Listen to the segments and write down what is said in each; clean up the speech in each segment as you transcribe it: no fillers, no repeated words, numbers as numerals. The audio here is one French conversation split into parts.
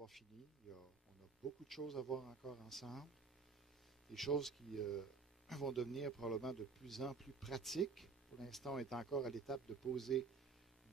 avoir fini. On a beaucoup de choses à voir encore ensemble. Des choses qui vont devenir probablement de plus en plus pratiques. Pour l'instant, on est encore à l'étape de poser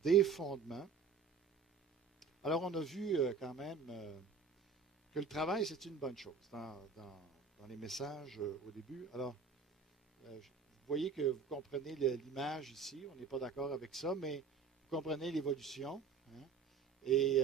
des fondements. Alors, on a vu quand même que le travail, c'est une bonne chose dans les messages au début. Alors, vous voyez que vous comprenez l'image ici. On n'est pas d'accord avec ça, mais vous comprenez l'évolution. Hein? Et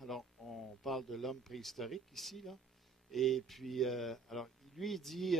alors, on parle de l'homme préhistorique ici, là. Et puis, alors, lui, il dit,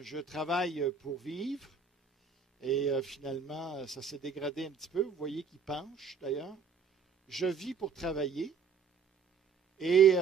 je travaille pour vivre. Et finalement, ça s'est dégradé un petit peu. Vous voyez qu'il penche, d'ailleurs. Je vis pour travailler. Et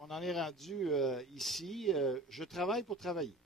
on en est rendu ici. Je travaille pour travailler.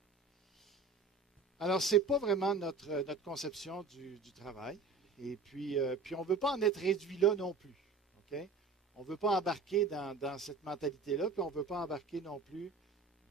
Alors, ce n'est pas vraiment notre conception du travail. Et puis on ne veut pas en être réduit là non plus. Okay? On ne veut pas embarquer dans cette mentalité-là, puis on ne veut pas embarquer non plus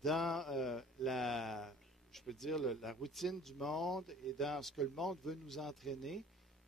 dans la routine du monde et dans ce que le monde veut nous entraîner.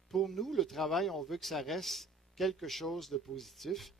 Pour nous, le travail, on veut que ça reste quelque chose de positif.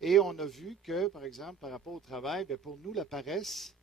Et on a vu que, par exemple, par rapport au travail, bien, pour nous, la paresse,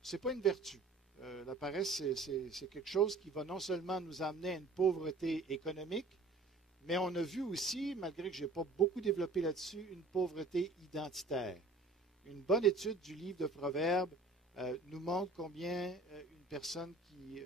ce n'est pas une vertu. La paresse, c'est quelque chose qui va non seulement nous amener à une pauvreté économique, mais on a vu aussi, malgré que je n'ai pas beaucoup développé là-dessus, une pauvreté identitaire. Une bonne étude du livre de Proverbes nous montre combien une personne qui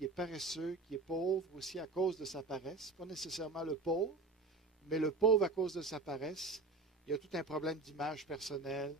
est paresseux, qui est pauvre aussi à cause de sa paresse, pas nécessairement le pauvre, mais le pauvre à cause de sa paresse, il y a tout un problème d'image personnelle.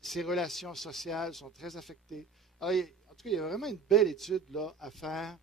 Ses relations sociales sont très affectées. Alors, en tout cas, il y a vraiment une belle étude là, à faire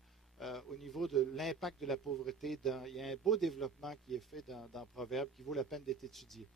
au niveau de l'impact de la pauvreté. Il y a un beau développement qui est fait dans Proverbes qui vaut la peine d'être étudié.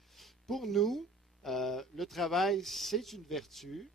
Pour nous, le travail, c'est une vertu.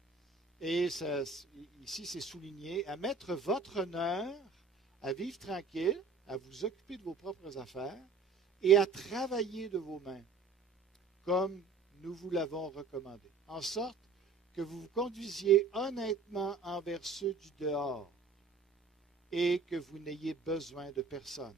Et ça, ici, c'est souligné, à mettre votre honneur, à vivre tranquille, à vous occuper de vos propres affaires et à travailler de vos mains, comme nous vous l'avons recommandé, en sorte que vous vous conduisiez honnêtement envers ceux du dehors et que vous n'ayez besoin de personne.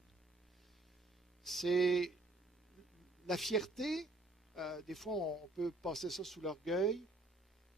C'est la fierté, des fois on peut passer ça sous l'orgueil,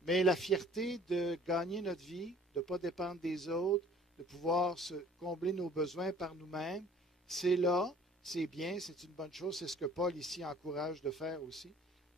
mais la fierté de gagner notre vie, de ne pas dépendre des autres, de pouvoir se combler nos besoins par nous-mêmes, c'est là, c'est bien, c'est une bonne chose, c'est ce que Paul ici encourage de faire aussi.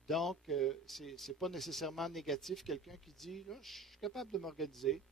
Donc, ce n'est pas nécessairement négatif, quelqu'un qui dit, là, je suis capable de m'organiser.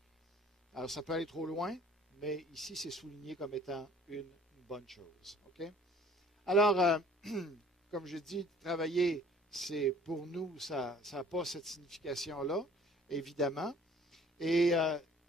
Alors, ça peut aller trop loin, mais ici, c'est souligné comme étant une bonne chose. Okay? Alors, comme je dis, travailler, c'est pour nous, ça n'a pas cette signification-là, évidemment. Et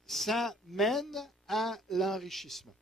ça mène à l'enrichissement.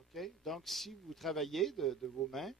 Okay? Donc, si vous travaillez de vos mains,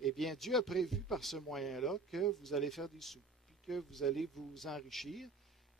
eh bien, Dieu a prévu par ce moyen-là que vous allez faire des sous, puis que vous allez vous enrichir.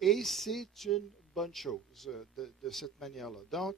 Et c'est une bonne chose de cette manière-là. Donc,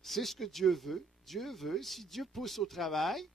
c'est ce que Dieu veut. Dieu veut, si Dieu pousse au travail,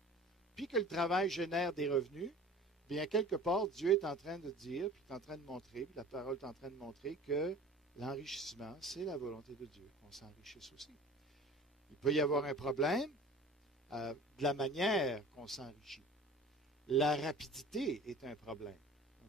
puis que le travail génère des revenus, bien, quelque part, Dieu est en train de dire, puis est en train de montrer, puis la parole est en train de montrer que l'enrichissement, c'est la volonté de Dieu, qu'on s'enrichisse aussi. Il peut y avoir un problème de la manière qu'on s'enrichit. La rapidité est un problème.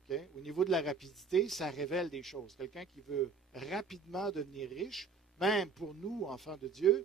Okay? Au niveau de la rapidité, ça révèle des choses. Quelqu'un qui veut rapidement devenir riche, même pour nous, enfants de Dieu,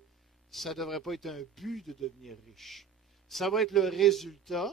ça ne devrait pas être un but de devenir riche. Ça va être le résultat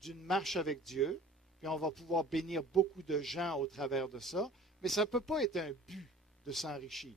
d'une marche avec Dieu, puis on va pouvoir bénir beaucoup de gens au travers de ça, mais ça ne peut pas être un but de s'enrichir.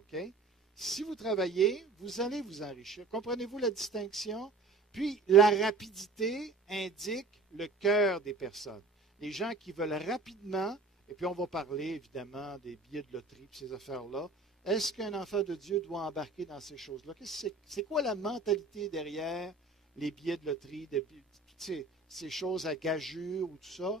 Okay? Si vous travaillez, vous allez vous enrichir. Comprenez-vous la distinction? Puis, la rapidité indique le cœur des personnes. Les gens qui veulent rapidement, et puis on va parler évidemment des billets de loterie et ces affaires-là. Est-ce qu'un enfant de Dieu doit embarquer dans ces choses-là? C'est quoi la mentalité derrière les billets de loterie, toutes ces choses à gageure ou tout ça?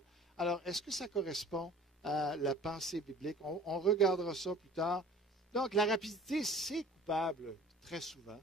Alors, est-ce que ça correspond à la pensée biblique? On regardera ça plus tard. Donc, la rapidité, c'est coupable très souvent.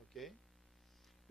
OK?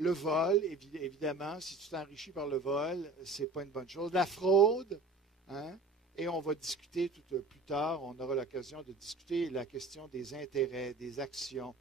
Le vol, évidemment, si tu t'enrichis par le vol, ce n'est pas une bonne chose. La fraude, hein? Et on va discuter plus tard, on aura l'occasion de discuter la question des intérêts, des actions,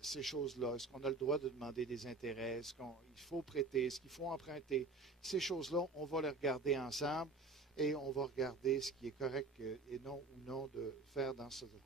ces choses-là. Est-ce qu'on a le droit de demander des intérêts? Est-ce qu'il faut prêter? Est-ce qu'il faut emprunter? Ces choses-là, on va les regarder ensemble. et on va regarder ce qui est correct et non ou non de faire dans ce cas.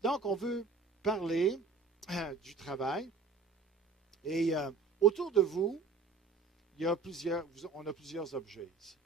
Donc, on veut parler du travail. Et autour de vous, on a plusieurs objets ici.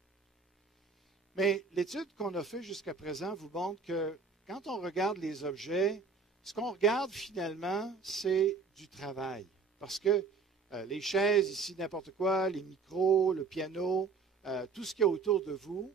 Mais l'étude qu'on a faite jusqu'à présent vous montre que quand on regarde les objets, ce qu'on regarde finalement, c'est du travail. Parce que les chaises, ici, n'importe quoi, les micros, le piano, tout ce qu'il y a autour de vous,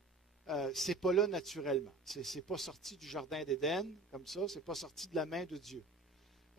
c'est pas là naturellement. C'est pas sorti du jardin d'Éden, comme ça, c'est pas sorti de la main de Dieu.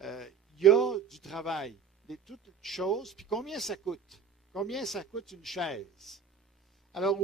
Il y a du travail, toutes choses, puis combien ça coûte? Combien ça coûte une chaise? Alors,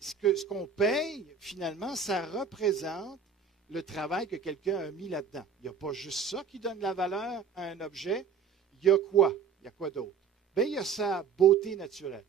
ce qu'on paye, finalement, ça représente le travail que quelqu'un a mis là-dedans. Il n'y a pas juste ça qui donne la valeur à un objet. Il y a quoi? Il y a quoi d'autre? Bien, il y a sa beauté naturelle.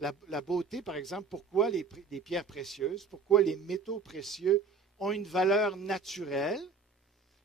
La beauté, par exemple, pourquoi les pierres précieuses, pourquoi les métaux précieux ont une valeur naturelle?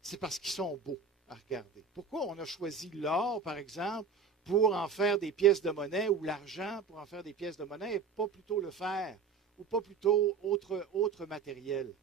C'est parce qu'ils sont beaux à regarder. Pourquoi on a choisi l'or, par exemple, pour en faire des pièces de monnaie, ou l'argent pour en faire des pièces de monnaie, et pas plutôt le fer, ou pas plutôt autre matériel?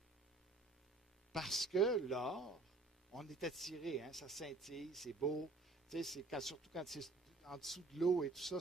Parce que l'or, on est attiré, hein, ça scintille, c'est beau, surtout quand c'est en dessous de l'eau et tout ça,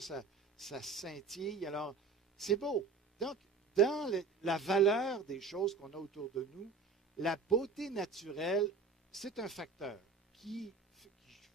ça scintille, alors c'est beau. Donc, dans la valeur des choses qu'on a autour de nous, la beauté naturelle, c'est un facteur qui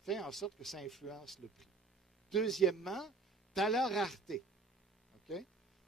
fait en sorte que ça influence le prix. Deuxièmement, tu as la rareté. Okay?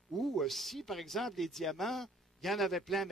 Ou si, par exemple, les diamants, il y en avait plein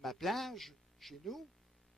ma plage, chez nous,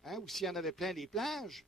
hein, ou s'il y en avait plein les plages,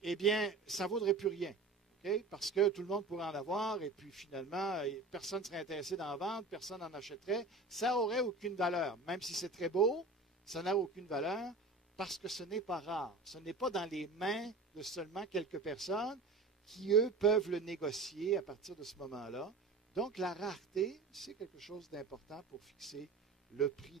eh bien, ça ne vaudrait plus rien. Okay? Parce que tout le monde pourrait en avoir, et puis finalement, personne ne serait intéressé d'en vendre, personne n'en achèterait. Ça n'aurait aucune valeur. Même si c'est très beau, ça n'a aucune valeur parce que ce n'est pas rare. Ce n'est pas dans les mains de seulement quelques personnes qui, eux, peuvent le négocier à partir de ce moment-là. Donc, la rareté, c'est quelque chose d'important pour fixer le prix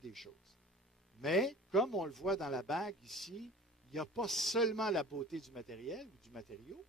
des choses. Mais, comme on le voit dans la bague ici, il n'y a pas seulement la beauté du matériel ou du matériau,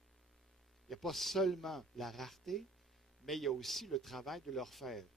il n'y a pas seulement la rareté, mais il y a aussi le travail de l'orfèvre,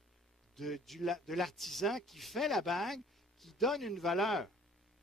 de l'artisan qui fait la bague, qui donne une valeur.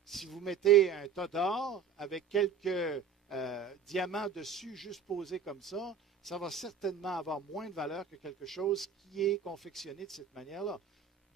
Si vous mettez un tas d'or avec quelques diamants dessus, juste posés comme ça, ça va certainement avoir moins de valeur que quelque chose qui est confectionné de cette manière-là.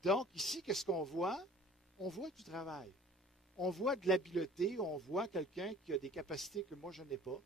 Donc, ici, qu'est-ce qu'on voit? On voit du travail. On voit de l'habileté, on voit quelqu'un qui a des capacités que moi, je n'ai pas.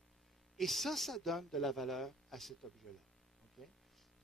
Et ça donne de la valeur à cet objet-là. Okay?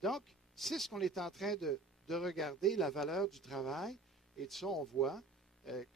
Donc, c'est ce qu'on est en train de regarder, la valeur du travail. Et de ça, on voit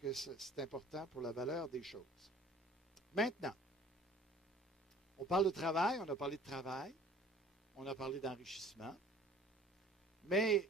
que c'est important pour la valeur des choses. Maintenant, on parle de travail, on a parlé de travail, on a parlé d'enrichissement, mais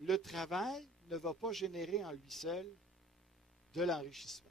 le travail ne va pas générer en lui seul de l'enrichissement.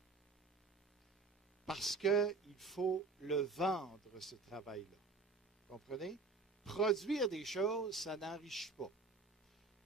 Parce qu'il faut le vendre, ce travail-là. Vous comprenez? Produire des choses, ça n'enrichit pas.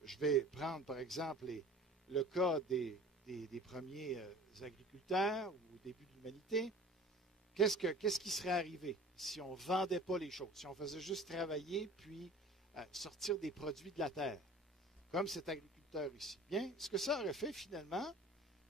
Je vais prendre, par exemple, le cas des premiers agriculteurs au début de l'humanité. Qu'est-ce qui serait arrivé si on ne vendait pas les choses, si on faisait juste travailler puis sortir des produits de la terre, comme cet agriculteur ici? Bien, ce que ça aurait fait finalement,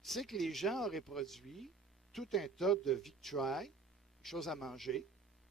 c'est que les gens auraient produit tout un tas de victuailles, des choses à manger.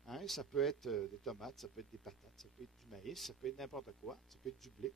Hein, ça peut être des tomates, ça peut être des patates, ça peut être du maïs, ça peut être n'importe quoi, ça peut être du blé.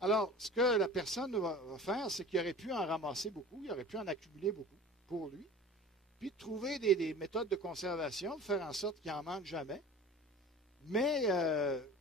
Alors, ce que la personne va faire, c'est qu'il aurait pu en ramasser beaucoup, il aurait pu en accumuler beaucoup pour lui, puis de trouver des méthodes de conservation, de faire en sorte qu'il n'en manque jamais. Mais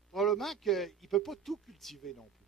probablement qu'il ne peut pas tout cultiver non plus.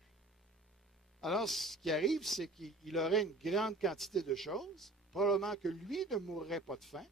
Alors, ce qui arrive, c'est qu'il aurait une grande quantité de choses, probablement que lui ne mourrait pas de faim,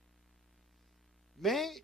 mais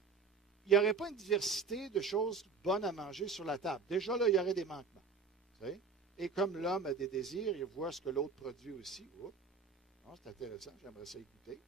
il n'y aurait pas une diversité de choses bonnes à manger sur la table. Déjà, là, il y aurait des manquements. Vous savez? Et comme l'homme a des désirs, il voit ce que l'autre produit aussi. Oh, c'est intéressant, j'aimerais ça écouter.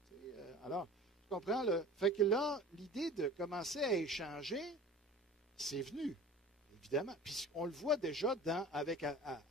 Alors, tu comprends? Fait que là, l'idée de commencer à échanger, c'est venu, évidemment. Puis on le voit déjà avec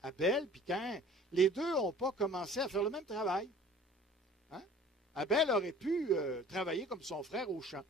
Abel, puis quand les deux n'ont pas commencé à faire le même travail. Hein? Abel aurait pu travailler comme son frère au champ.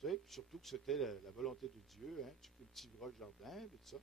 Tu sais, surtout que c'était la volonté de Dieu. Hein? Tu cultiveras le jardin, et tout ça.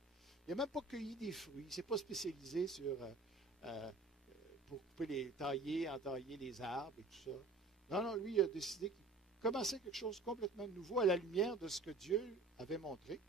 Il n'a même pas cueilli des fruits. Il ne s'est pas spécialisé sur pour entailler les arbres et tout ça. Non, non, lui, il a décidé qu'il commençait quelque chose de complètement nouveau à la lumière de ce que Dieu avait montré,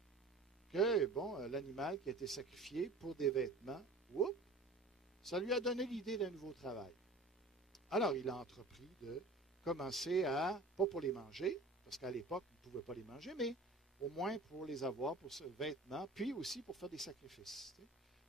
que, bon, l'animal qui a été sacrifié pour des vêtements, whoop, ça lui a donné l'idée d'un nouveau travail. Alors, il a entrepris de commencer à, pas pour les manger, parce qu'à l'époque, il ne pouvait pas les manger, mais au moins pour les avoir, pour ce vêtement, puis aussi pour faire des sacrifices.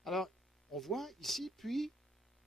Alors, on voit ici, puis,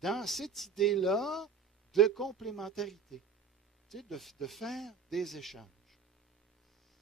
dans cette idée-là de complémentarité, de faire des échanges.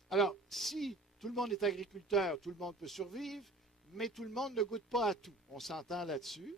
Alors, si tout le monde est agriculteur, tout le monde peut survivre, mais tout le monde ne goûte pas à tout. On s'entend là-dessus,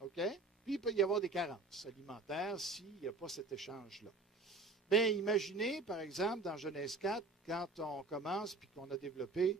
OK? Puis, il peut y avoir des carences alimentaires s'il n'y a pas cet échange-là. Bien, imaginez, par exemple, dans Genèse 4, quand on commence puis qu'on a développé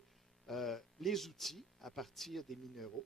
les outils à partir des minéraux.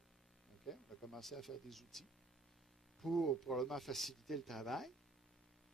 Okay? On a commencé à faire des outils pour probablement faciliter le travail.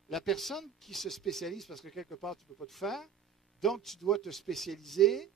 La personne qui se spécialise, parce que quelque part, tu ne peux pas tout faire, donc tu dois te spécialiser,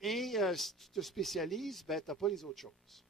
et si tu te spécialises, ben, tu n'as pas les autres choses.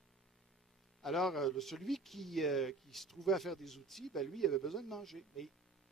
Alors, celui qui se trouvait à faire des outils, ben, lui, il avait besoin de manger, mais il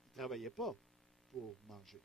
ne travaillait pas pour manger.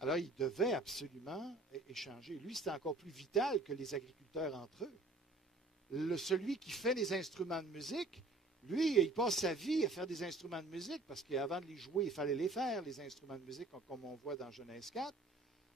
Alors, il devait absolument échanger. Lui, c'était encore plus vital que les agriculteurs entre eux. Celui qui fait les instruments de musique, lui, il passe sa vie à faire des instruments de musique, parce qu'avant de les jouer, il fallait les faire, les instruments de musique, comme on voit dans Genèse 4.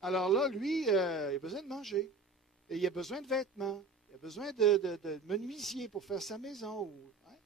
Alors là, lui, il a besoin de manger. Et il a besoin de vêtements. Il a besoin de menuisier pour faire sa maison. Hein?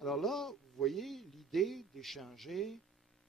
Alors là, vous voyez, l'idée d'échanger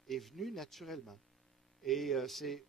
est venue naturellement. Et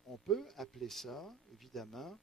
on peut appeler ça, évidemment,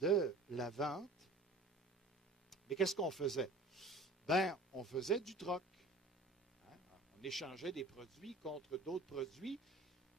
de la vente. Mais qu'est-ce qu'on faisait? Ben, on faisait du troc. Hein? On échangeait des produits contre d'autres produits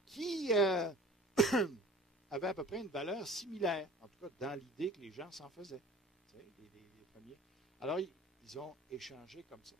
qui avaient à peu près une valeur similaire. En tout cas, dans l'idée que les gens s'en faisaient. Les premiers. Alors, ils ont échangé comme ça.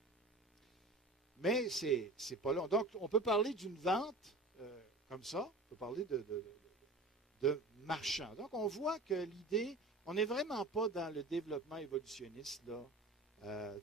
Mais c'est pas long. Donc, on peut parler d'une vente comme ça. On peut parler de marchand. Donc, on voit que l'idée, on n'est vraiment pas dans le développement évolutionniste, là.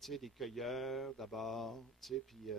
Des cueilleurs d'abord, puis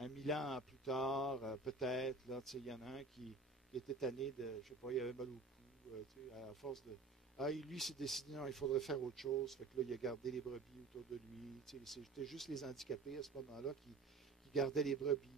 1000 ans plus tard, peut-être, là, il y en a un qui était tanné de, je ne sais pas, il avait mal au cou, à force de... lui s'est décidé, non, il faudrait faire autre chose. Fait que là, il a gardé les brebis autour de lui. C'était juste les handicapés à ce moment-là qui gardaient les brebis.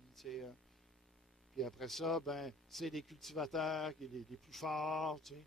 Puis après ça, ben, c'est les cultivateurs, les plus forts, qui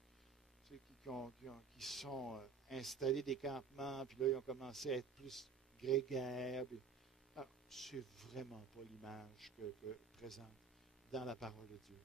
sont installés des campements, puis là, ils ont commencé à être plus grégaires. C'est vraiment pas l'image que présente dans la parole de Dieu.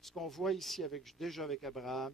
Ce qu'on voit ici déjà avec Abraham,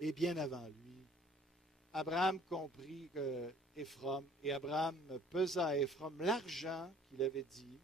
et bien avant lui, Abraham comprit Éphron, et Abraham pesa à Éphron l'argent qu'il avait dit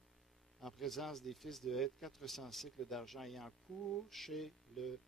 en présence des fils de Heth, 400 cycles d'argent ayant cours chez le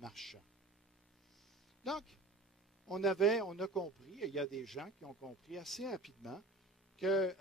marchand. Donc, on a compris, et il y a des gens qui ont compris assez rapidement que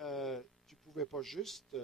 tu ne pouvais pas juste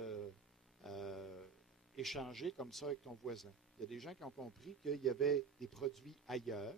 échanger comme ça avec ton voisin. Il y a des gens qui ont compris qu'il y avait des produits ailleurs,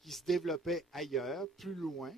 qui se développaient ailleurs, plus loin,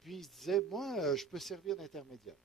puis ils se disaient, moi, je peux servir d'intermédiaire.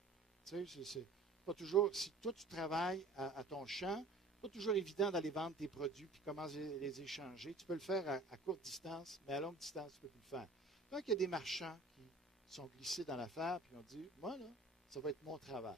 Tu sais, c'est pas toujours, si toi tu travailles à ton champ, c'est pas toujours évident d'aller vendre tes produits puis comment les échanger. Tu peux le faire à courte distance, mais à longue distance, tu ne peux plus le faire. Donc, il y a des marchands qui sont glissés dans l'affaire puis ont dit, moi, là, ça va être mon travail.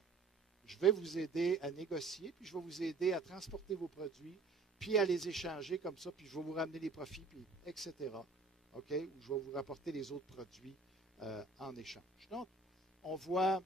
Je vais vous aider à négocier, puis je vais vous aider à transporter vos produits, puis à les échanger comme ça, puis je vais vous ramener les profits, puis etc. OK? Ou je vais vous rapporter les autres produits en échange. Donc, on voit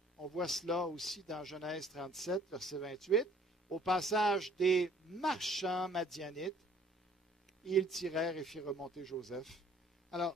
cela aussi dans Genèse 37, verset 28. Au passage des marchands madianites, ils tirèrent et firent remonter Joseph. Alors,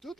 tout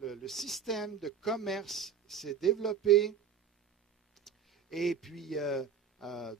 le système de commerce s'est développé et puis,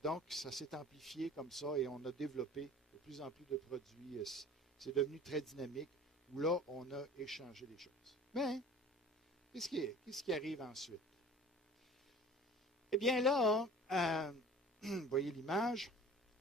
donc, ça s'est amplifié comme ça et on a développé de plus en plus de produits. C'est devenu très dynamique où là, on a échangé les choses. Mais, qu'est-ce qui arrive ensuite? Eh bien là, vous voyez l'image.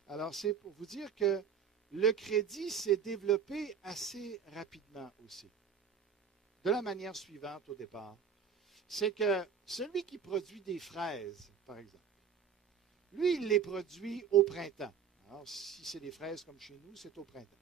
Alors, c'est pour vous dire que le crédit s'est développé assez rapidement aussi. De la manière suivante au départ. C'est que celui qui produit des fraises, par exemple, Lui, il les produit au printemps. Alors, si c'est des fraises comme chez nous, c'est au printemps.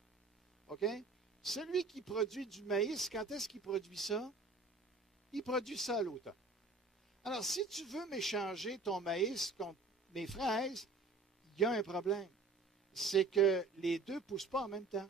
OK? Celui qui produit du maïs, quand est-ce qu'il produit ça? Il produit ça à l'automne. Alors, si tu veux m'échanger ton maïs contre mes fraises, il y a un problème. C'est que les deux ne poussent pas en même temps.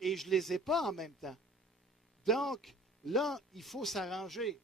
Et je ne les ai pas en même temps. Donc, là, il faut s'arranger.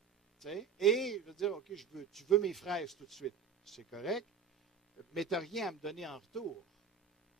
Et je veux dire, OK, tu veux mes fraises tout de suite. C'est correct, mais tu n'as rien à me donner en retour.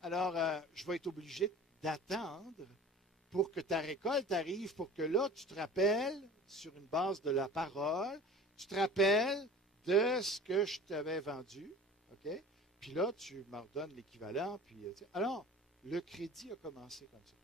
Alors, je vais être obligé d'attendre pour que ta récolte arrive, pour que là, tu te rappelles, sur une base de la parole, tu te rappelles de ce que je t'avais vendu. OK? Puis là, tu me redonnes l'équivalent. Alors, le crédit a commencé comme ça.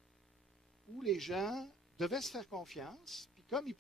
Où les gens devaient se faire confiance, puis comme ils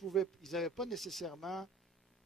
n'avaient pas nécessairement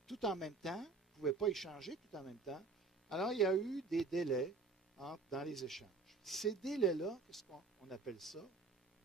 tout en même temps, ils ne pouvaient pas échanger tout en même temps, alors il y a eu des délais dans les échanges. Ces délais-là, qu'est-ce qu'on appelle ça?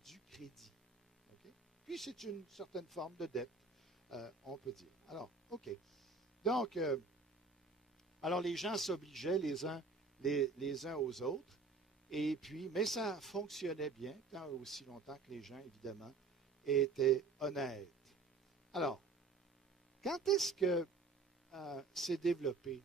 Du crédit. Okay? Puis c'est une certaine forme de dette, on peut dire. Alors, OK. Donc, alors les gens s'obligeaient les uns aux autres. Et puis, mais ça fonctionnait bien, tant aussi longtemps que les gens, évidemment, étaient honnêtes. Alors, quand est-ce que s'est développée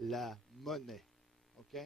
la monnaie? OK?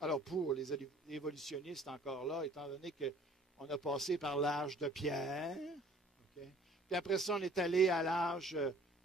Alors, pour les évolutionnistes encore là, étant donné qu'on a passé par l'âge de pierre, OK? Puis après ça, on est allé à l'âge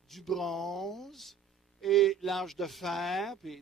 du bronze et l'âge de fer, puis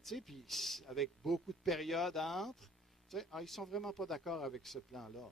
avec beaucoup de périodes entre. Ils ne sont vraiment pas d'accord avec ce plan-là.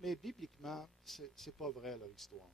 Mais bibliquement, ce n'est pas vrai leur histoire.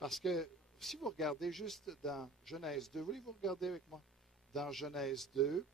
Parce que si vous regardez juste dans Genèse 2, voulez-vous regarder avec moi dans Genèse 2?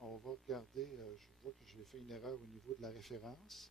On va regarder, je vois que j'ai fait une erreur au niveau de la référence.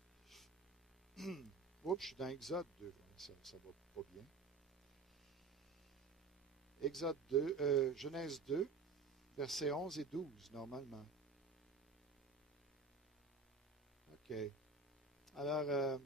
Oups, je suis dans Exode 2, ça va pas bien. Exode 2, Genèse 2, versets 11 et 12, normalement. OK. Alors,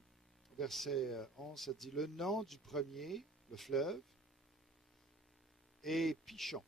verset 11, ça dit, le nom du premier, le fleuve, est Pichon.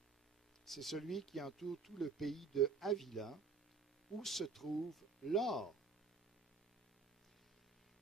C'est celui qui entoure tout le pays de Havila, où se trouve l'or.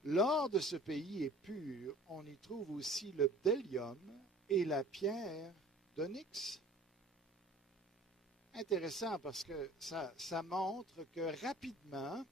L'or de ce pays est pur. On y trouve aussi le bdellium et la pierre d'onyx. Intéressant parce que ça montre que rapidement,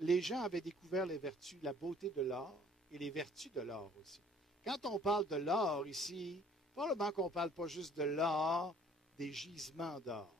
les gens avaient découvert les vertus, la beauté de l'or et les vertus de l'or aussi. Quand on parle de l'or ici, probablement qu'on ne parle pas juste de l'or, des gisements d'or,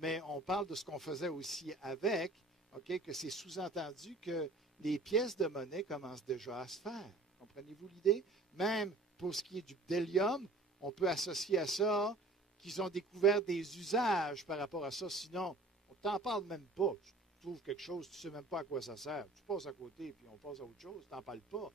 mais on parle de ce qu'on faisait aussi avec, okay, que c'est sous-entendu que les pièces de monnaie commencent déjà à se faire. Comprenez-vous l'idée? Même pour ce qui est du bdellium, on peut associer à ça qu'ils ont découvert des usages par rapport à ça. Sinon, on ne t'en parle même pas. Tu trouves quelque chose, tu ne sais même pas à quoi ça sert. Tu passes à côté, puis on passe à autre chose, tu n'en parles pas.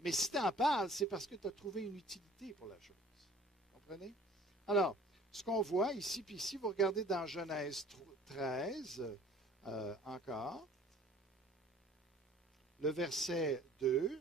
Mais si tu en parles, c'est parce que tu as trouvé une utilité pour la chose. Comprenez? Alors, ce qu'on voit ici, puis ici, vous regardez dans Genèse 13, encore, le verset 2.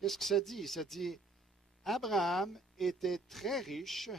Qu'est-ce que ça dit? Ça dit, Abraham était très riche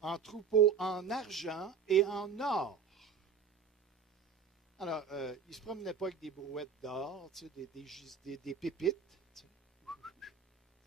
en troupeaux en argent et en or. Alors, il ne se promenait pas avec des brouettes d'or, tu sais, des pépites. Tu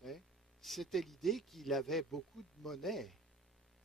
sais. C'était l'idée qu'il avait beaucoup de monnaie.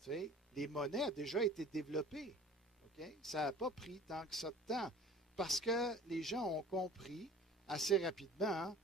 Tu sais. Les monnaies ont déjà été développées. Okay? Ça n'a pas pris tant que ça de temps. Parce que les gens ont compris assez rapidement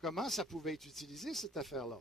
comment ça pouvait être utilisé, cette affaire-là.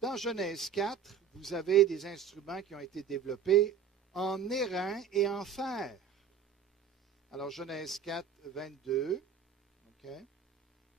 Dans Genèse 4, vous avez des instruments qui ont été développés en airain et en fer. Alors, Genèse 4, 22. Okay.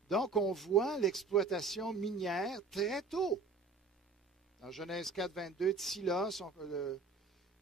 Donc, on voit l'exploitation minière très tôt. Dans Genèse 4, 22, Tsila,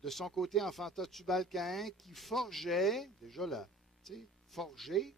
de son côté, enfanta Tubal-Caïn, qui forgeait, déjà là, tu sais, forger,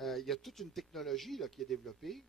il y a toute une technologie là, qui est développée,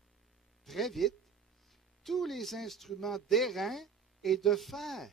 très vite, tous les instruments d'airain et de fer.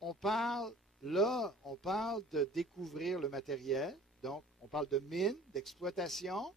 On parle là, on parle de découvrir le matériel. Donc, on parle de mine, d'exploitation,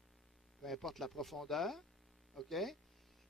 peu importe la profondeur. OK?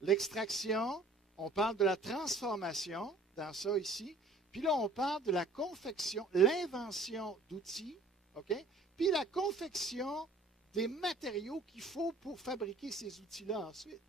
L'extraction, on parle de la transformation dans ça ici. Puis là, on parle de la confection, l'invention d'outils. OK? Puis la confection des matériaux qu'il faut pour fabriquer ces outils-là ensuite.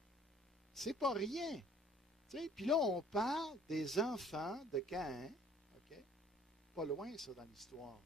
C'est pas rien. T'sais? Puis là, on parle des enfants de Caïn. OK? Pas loin, ça, dans l'histoire.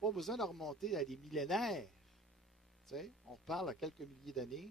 Pas besoin de remonter à des millénaires. T'sais? On parle à quelques milliers d'années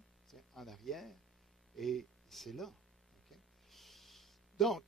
en arrière. Et c'est là. OK? Donc,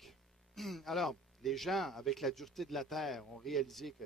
alors, les gens, avec la dureté de la terre, ont réalisé que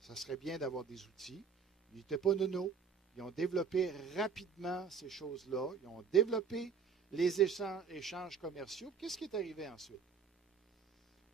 ça serait bien d'avoir des outils. Ils n'étaient pas nono. Ils ont développé rapidement ces choses-là. Ils ont développé les échanges commerciaux. Qu'est-ce qui est arrivé ensuite?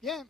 Bien,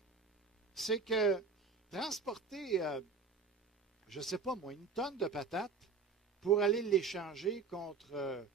c'est que transporter, je ne sais pas moi, une tonne de patates pour aller l'échanger contre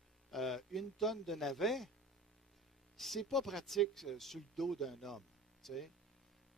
une tonne de navets, c'est pas pratique sur le dos d'un homme. T'sais.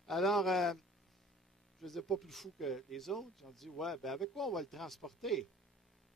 Alors, je ne les ai pas plus fous que les autres. Ils ont dit, ouais, ben avec quoi on va le transporter?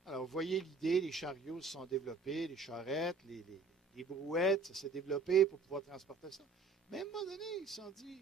Alors, vous voyez l'idée, les chariots se sont développés, les charrettes, les brouettes, ça s'est développé pour pouvoir transporter ça. Mais à un moment donné, ils se sont dit,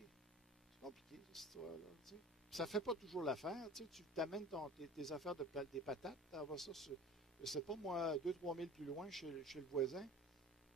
c'est compliqué, cette histoire-là. T'sais. Ça ne fait pas toujours l'affaire. Tu t'amènes tes affaires des patates, tu envoies ça sur, je ne sais pas moi, 2-3 000 plus loin chez le voisin.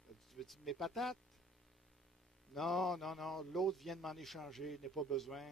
Tu veux-tu mes patates? Non, l'autre vient de m'en échanger, il n'a pas besoin,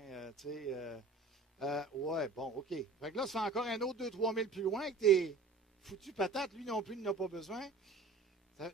ouais, bon, OK. Fait que là, ça fait encore un autre 2-3 000 plus loin avec tes foutues patates, lui non plus, il n'en a pas besoin.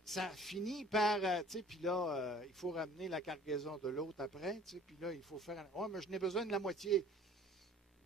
Ça finit par, puis là, il faut ramener la cargaison de l'autre après, puis là, il faut faire, ouais, mais je n'ai besoin de la moitié.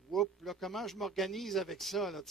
Oups, là, comment je m'organise avec ça, là,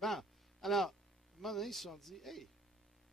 bon, alors, à un moment donné, ils se sont dit, hey,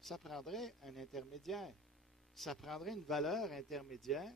ça prendrait un intermédiaire. Ça prendrait une valeur intermédiaire.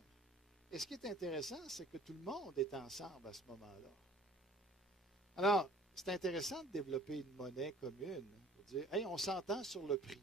Et ce qui est intéressant, c'est que tout le monde est ensemble à ce moment-là. Alors, c'est intéressant de développer une monnaie commune pour dire, hey, on s'entend sur le prix,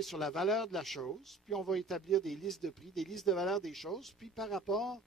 sur la valeur de la chose, puis on va établir des listes de prix, des listes de valeur des choses, puis par rapport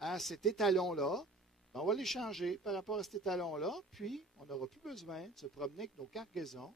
à cet étalon-là, on va les changer par rapport à cet étalon-là, puis on n'aura plus besoin de se promener avec nos cargaisons.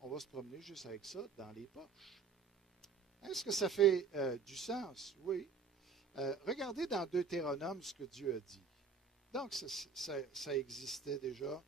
On va se promener juste avec ça dans les poches. Est-ce que ça fait du sens? Oui. Regardez dans Deutéronome ce que Dieu a dit. Donc, ça existait déjà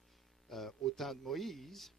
au temps de Moïse.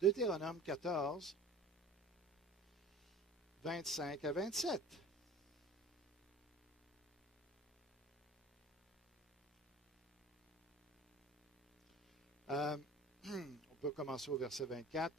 Deutéronome 14, 25 à 27. On peut commencer au verset 24.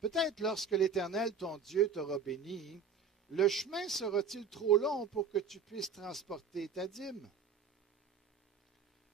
Peut-être lorsque l'Éternel, ton Dieu, t'aura béni, le chemin sera-t-il trop long pour que tu puisses transporter ta dîme?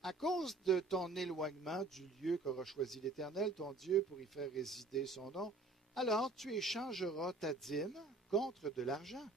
À cause de ton éloignement du lieu qu'aura choisi l'Éternel, ton Dieu, pour y faire résider son nom, alors tu échangeras ta dîme contre de l'argent.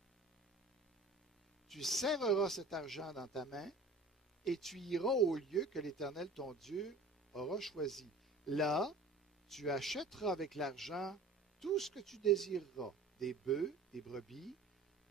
Tu serreras cet argent dans ta main et tu iras au lieu que l'Éternel, ton Dieu, aura choisi. Là, tu achèteras avec l'argent tout ce que tu désireras, des bœufs, des brebis,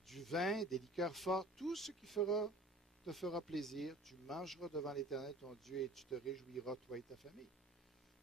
du vin, des liqueurs fortes, tout ce qui te fera plaisir. Tu mangeras devant l'Éternel ton Dieu et tu te réjouiras, toi et ta famille.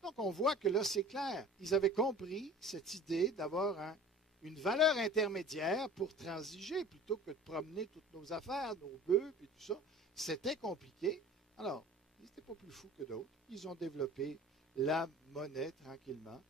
Donc, on voit que là, c'est clair. Ils avaient compris cette idée d'avoir une valeur intermédiaire pour transiger plutôt que de promener toutes nos affaires, nos bœufs et tout ça. C'était compliqué. Alors, ils n'étaient pas plus fous que d'autres. Ils ont développé la monnaie tranquillement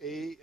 et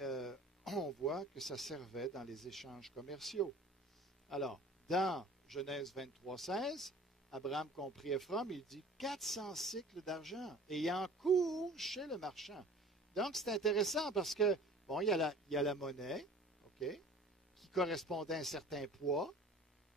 on voit que ça servait dans les échanges commerciaux. Alors, dans Genèse 23, 16, Abraham comprit Ephron, il dit 400 cycles d'argent ayant cours chez le marchand. Donc, c'est intéressant parce que, bon, il y a la monnaie, OK, qui correspondait à un certain poids.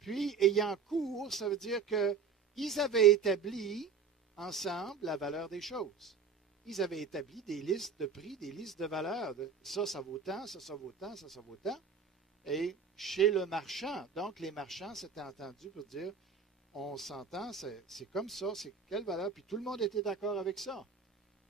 Puis, ayant cours, ça veut dire qu'ils avaient établi ensemble la valeur des choses. Ils avaient établi des listes de prix, des listes de valeurs. Ça vaut tant, ça vaut tant, ça vaut tant. Et chez le marchand, donc les marchands s'étaient entendus pour dire, on s'entend, c'est comme ça, c'est quelle valeur? Puis tout le monde était d'accord avec ça.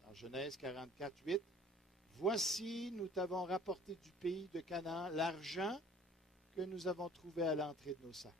Dans Genèse 44, 8, voici, nous t'avons rapporté du pays de Canaan l'argent que nous avons trouvé à l'entrée de nos sacs.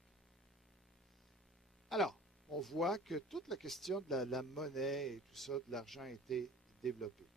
Alors, on voit que toute la question de la monnaie et tout ça, de l'argent, a été développée.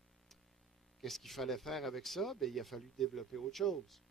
Qu'est-ce qu'il fallait faire avec ça? Bien, il a fallu développer autre chose.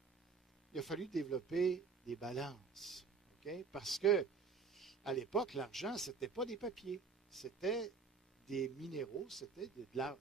Il a fallu développer des balances. Okay? Parce que à l'époque, l'argent, ce n'était pas des papiers. C'était des minéraux, c'était de l'or,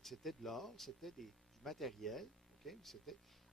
c'était du matériel. Okay?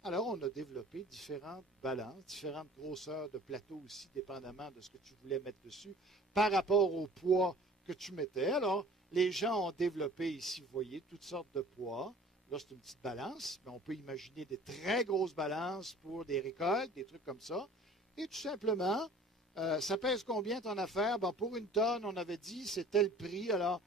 Alors, on a développé différentes balances, différentes grosseurs de plateaux aussi, dépendamment de ce que tu voulais mettre dessus, par rapport au poids que tu mettais. Alors, les gens ont développé ici, vous voyez, toutes sortes de poids. Là, c'est une petite balance, mais on peut imaginer des très grosses balances pour des récoltes, des trucs comme ça. Et tout simplement, ça pèse combien ton affaire? Bon, pour une tonne, on avait dit, c'est tel prix. Alors,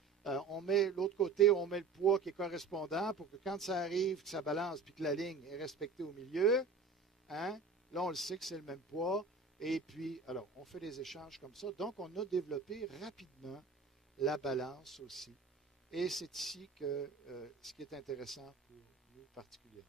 on met l'autre côté, on met le poids qui est correspondant pour que quand ça arrive, que ça balance, puis que la ligne est respectée au milieu, hein, là, on le sait que c'est le même poids. Et puis, alors, on fait des échanges comme ça. Donc, on a développé rapidement la balance aussi. Et c'est ici que ce qui est intéressant pour nous particulièrement.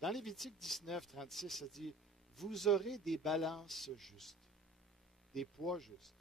Dans Lévitique 19, 36, ça dit, vous aurez des balances justes, des poids justes,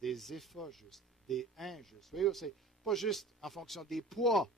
des éphots justes, des uns justes. Vous voyez, c'est pas juste en fonction des poids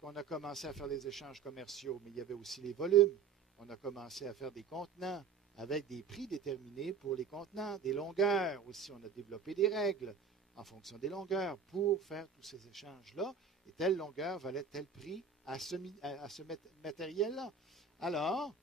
qu'on a commencé à faire des échanges commerciaux, mais il y avait aussi les volumes. On a commencé à faire des contenants avec des prix déterminés pour les contenants, des longueurs aussi. On a développé des règles en fonction des longueurs pour faire tous ces échanges-là. Et telle longueur valait tel prix à ce matériel-là. Alors,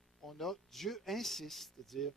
Dieu insiste de dire,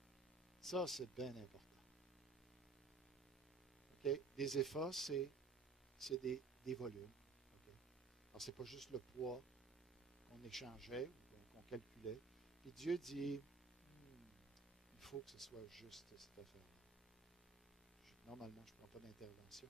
ça c'est bien important. Okay? Des éphots, c'est des volumes. Okay? Alors, ce n'est pas juste le poids qu'on échangeait ou qu'on calculait. Puis Dieu dit, il faut que ce soit juste cette affaire-là. Normalement, je ne prends pas d'intervention.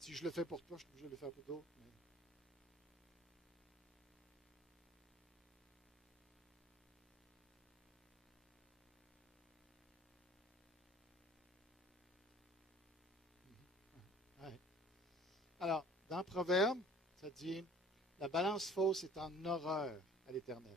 Si je le fais pour toi, je suis obligé de le faire pour d'autres. Mais... Ouais. Alors, dans Proverbe, ça dit, la balance fausse est en horreur à l'Éternel,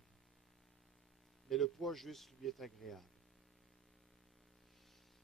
mais le poids juste lui est agréable.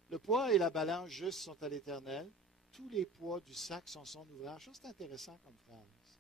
Le poids et la balance juste sont à l'Éternel. Tous les poids du sac sont son ouvrage. Ça, c'est intéressant comme phrase.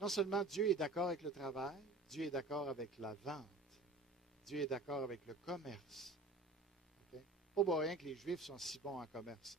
Non seulement Dieu est d'accord avec le travail, Dieu est d'accord avec la vente, Dieu est d'accord avec le commerce. Okay? Pas pour rien que les Juifs sont si bons en commerce.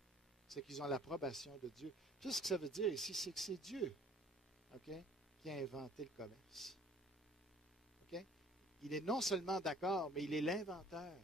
C'est qu'ils ont l'approbation de Dieu. Tout ce que ça veut dire ici, c'est que c'est Dieu, okay, qui a inventé le commerce. Okay? Il est non seulement d'accord, mais il est l'inventeur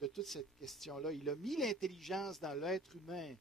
de toute cette question-là. Il a mis l'intelligence dans l'être humain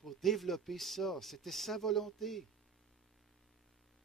pour développer ça. C'était sa volonté.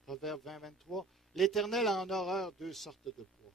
Proverbe 20, 23. L'Éternel a en horreur deux sortes de poids.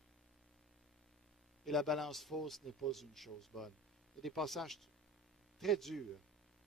Et la balance fausse n'est pas une chose bonne. Il y a des passages très durs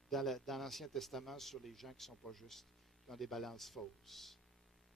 dans l'Ancien Testament sur les gens qui ne sont pas justes, qui ont des balances fausses.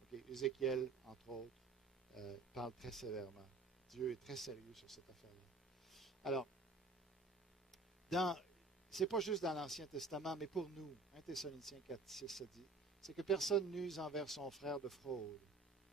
Okay. Ézéchiel, entre autres, parle très sévèrement. Dieu est très sérieux sur cette affaire-là. Alors, ce n'est pas juste dans l'Ancien Testament, mais pour nous, 1 Thessaloniciens 4, 6, ça dit, c'est que personne n'use envers son frère de fraude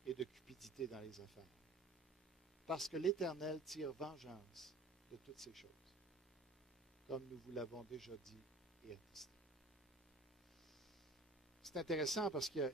et de cupidité dans les affaires. Parce que l'Éternel tire vengeance de toutes ces choses, comme nous vous l'avons déjà dit et attesté. C'est intéressant parce qu'il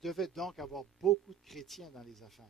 devait donc avoir beaucoup de chrétiens dans les affaires.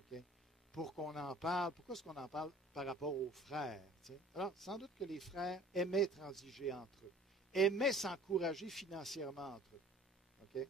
Okay? Pour qu'on en parle. Pourquoi est-ce qu'on en parle par rapport aux frères? T'sais? Alors, sans doute que les frères aimaient transiger entre eux, aimaient s'encourager financièrement entre eux. Okay?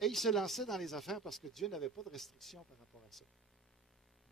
Et ils se lançaient dans les affaires parce que Dieu n'avait pas de restriction par rapport à ça.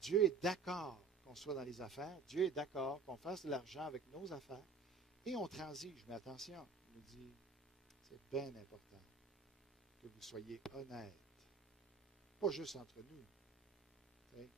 Dieu est d'accord qu'on soit dans les affaires. Dieu est d'accord qu'on fasse de l'argent avec nos affaires. Et on transige. Mais attention, il nous dit, c'est bien important que vous soyez honnêtes. Pas juste entre nous. T'sais?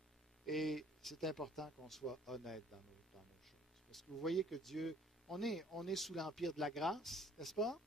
Et c'est important qu'on soit honnête dans nos choses. Parce que vous voyez que Dieu, on est sous l'empire de la grâce, n'est-ce pas?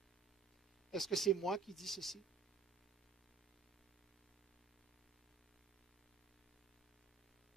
Est-ce que c'est moi qui dis ceci?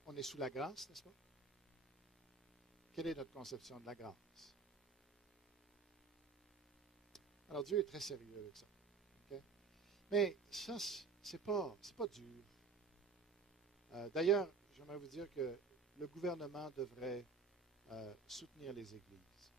On est sous la grâce, n'est-ce pas? Quelle est notre conception de la grâce? Alors Dieu est très sérieux avec ça. Okay? Mais ça, c'est pas dur. D'ailleurs, j'aimerais vous dire que le gouvernement devrait soutenir les églises.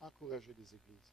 encourager les églises?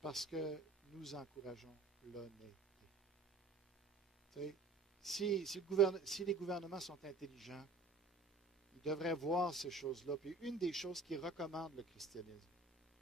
Parce que nous encourageons l'honnêteté. Tu sais, si les gouvernements sont intelligents, ils devraient voir ces choses-là. Puis une des choses qui recommande le christianisme,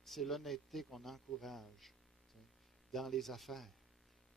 c'est l'honnêteté qu'on encourage, tu sais, dans les affaires.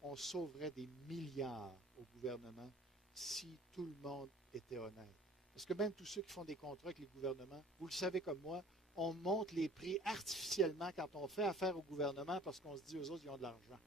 On sauverait des milliards au gouvernement si tout le monde était honnête. Parce que même tous ceux qui font des contrats avec les gouvernements, vous le savez comme moi, on monte les prix artificiellement quand on fait affaire au gouvernement parce qu'on se dit aux autres, ils ont de l'argent.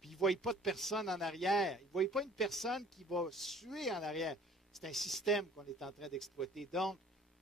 Puis ils ne voient pas de personne en arrière. Ils ne voient pas une personne qui va suer en arrière. C'est un système qu'on est en train d'exploiter. Donc,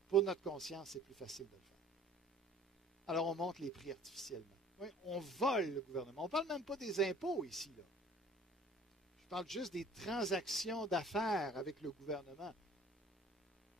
pour notre conscience, c'est plus facile de le faire. Alors, on monte les prix artificiellement. Oui, on vole le gouvernement. On ne parle même pas des impôts ici, là. Je parle juste des transactions d'affaires avec le gouvernement.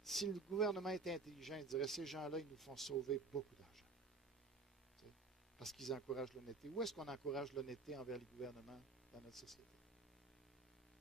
Si le gouvernement était intelligent, il dirait, ces gens-là, ils nous font sauver beaucoup d'argent. Tu sais, parce qu'ils encouragent l'honnêteté. Où est-ce qu'on encourage l'honnêteté envers les gouvernements dans notre société?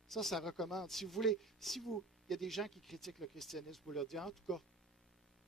Ça recommande. Si vous voulez, il y a des gens qui critiquent le christianisme pour leur dire, en tout cas,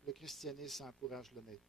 le christianisme encourage l'honnêteté.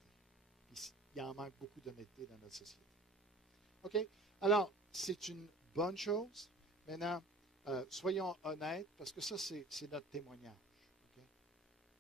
Puis, il en manque beaucoup d'honnêteté dans notre société. OK? Alors, c'est une bonne chose. Maintenant, soyons honnêtes, parce que ça, c'est notre témoignage. Okay?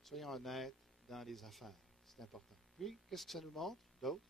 Soyons honnêtes dans les affaires. C'est important. Puis, qu'est-ce que ça nous montre, d'autre?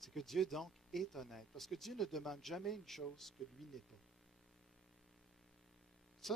C'est que Dieu, donc, est honnête. Parce que Dieu ne demande jamais une chose que lui n'est pas.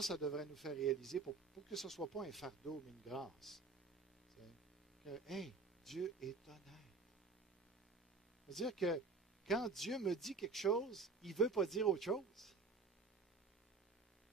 Ça devrait nous faire réaliser, pour que ce ne soit pas un fardeau, mais une grâce. Que, hey, Dieu est honnête. C'est-à-dire que quand Dieu me dit quelque chose, il ne veut pas dire autre chose.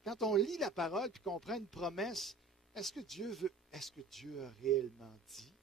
Quand on lit la parole et qu'on prend une promesse, est-ce que Dieu a réellement dit?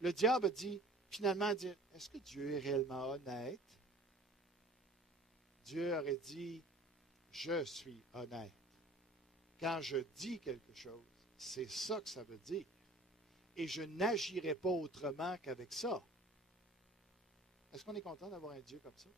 Le diable dit, finalement, est-ce que Dieu est réellement honnête? Dieu aurait dit, je suis honnête. Quand je dis quelque chose, c'est ça que ça veut dire. Et je n'agirai pas autrement qu'avec ça. Est-ce qu'on est content d'avoir un Dieu comme ça?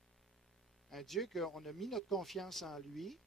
Un Dieu qu'on a mis notre confiance en lui,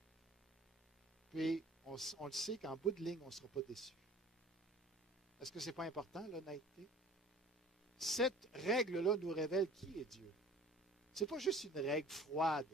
puis on le sait qu'en bout de ligne, on ne sera pas déçu. Est-ce que ce n'est pas important, l'honnêteté? Cette règle-là nous révèle qui est Dieu. Ce n'est pas juste une règle froide,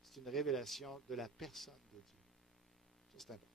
c'est une révélation de la personne de Dieu. Ça, c'est important.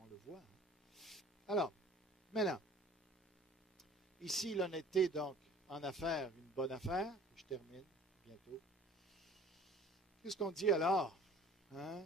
On le voit. Hein? Alors, maintenant, ici, l'honnêteté, donc, en affaires, une bonne affaire. Je termine bientôt. Qu'est-ce qu'on dit alors? Hein?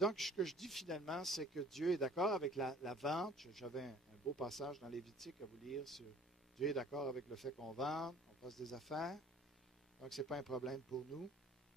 Donc, ce que je dis finalement, c'est que Dieu est d'accord avec la vente. J'avais un beau passage dans Lévitique à vous lire sur Dieu est d'accord avec le fait qu'on vende, qu'on fasse des affaires. Donc, ce n'est pas un problème pour nous.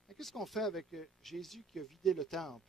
Mais qu'est-ce qu'on fait avec Jésus qui a vidé le temple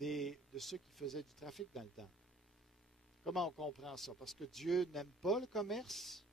de ceux qui faisaient du trafic dans le temple? Comment on comprend ça? Parce que Dieu n'aime pas le commerce.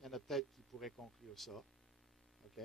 Il y en a peut-être qui pourraient conclure ça. OK?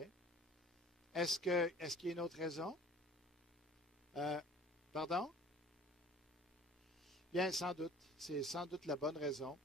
Est-ce qu'il y a une autre raison? Pardon? Bien, sans doute. C'est sans doute la bonne raison.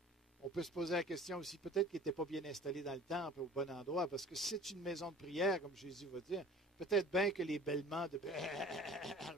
On peut se poser la question aussi, peut-être qu'il n'était pas bien installé dans le temple, au bon endroit, parce que c'est une maison de prière, comme Jésus va dire. Peut-être bien que les bêlements de... tu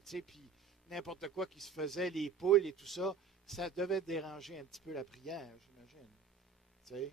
sais, puis n'importe quoi qui se faisait, les poules et tout ça, ça devait déranger un petit peu la prière, j'imagine. Tu sais?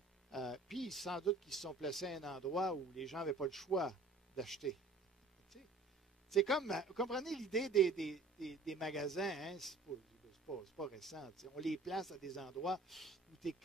Puis, sans doute qu'ils se sont placés à un endroit où les gens n'avaient pas le choix d'acheter. Tu sais? C'est comme, vous comprenez l'idée des magasins, hein? C'est pas récent. Tu sais? On les place à des endroits où tu es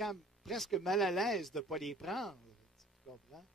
presque mal à l'aise de ne pas les prendre. Tu comprends?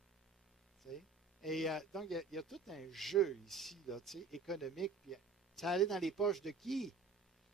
Tu sais? Et donc, il y a tout un jeu ici, là, tu sais, économique. Puis, ça allait dans les poches de qui?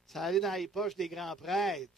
Ça allait dans les poches des grands prêtres.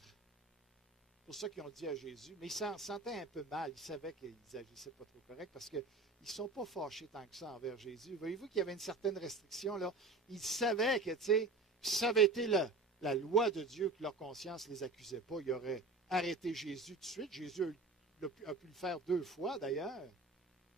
C'est pour ça qu'ils ont dit à Jésus. Mais ils s'en sentaient un peu mal. Ils savaient qu'ils agissaient pas trop correct parce qu'ils ne sont pas fâchés tant que ça envers Jésus. Voyez-vous qu'il y avait une certaine restriction, là. Ils savaient que, tu sais, si ça avait été la loi de Dieu que leur conscience ne les accusait pas, ils auraient arrêté Jésus tout de suite. Jésus a pu le faire 2 fois, d'ailleurs,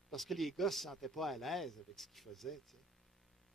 parce que les gars ne se sentaient pas à l'aise avec ce qu'ils faisaient, tu sais.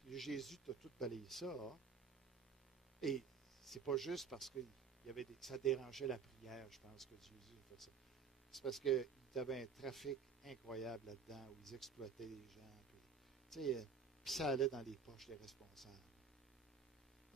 Puis Jésus t'a tout balayé ça, hein? Et c'est pas juste parce que ça dérangeait la prière, je pense que Jésus a fait ça. C'est parce qu'il y avait un trafic incroyable là-dedans où ils exploitaient les gens. Puis ça allait dans les poches des responsables.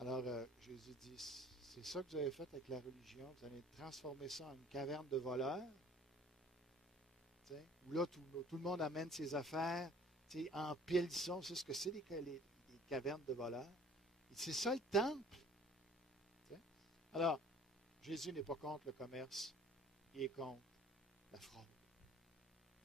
Alors, Jésus dit, c'est ça que vous avez fait avec la religion, vous allez transformer ça en une caverne de voleurs. où là, tout le monde amène ses affaires en pile sont. C'est ce que c'est, les cavernes de voleurs. C'est ça le temple. T'sais. Alors, Jésus n'est pas contre le commerce, il est contre la fraude.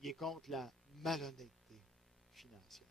Il est contre la malhonnêteté financière.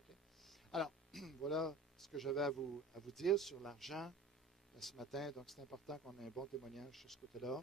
Okay? Alors, voilà ce que j'avais à vous dire sur l'argent ce matin. Donc, c'est important qu'on ait un bon témoignage sur ce côté-là.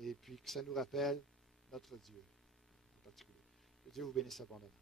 Et puis, que ça nous rappelle notre Dieu en particulier. Que Dieu vous bénisse abondamment.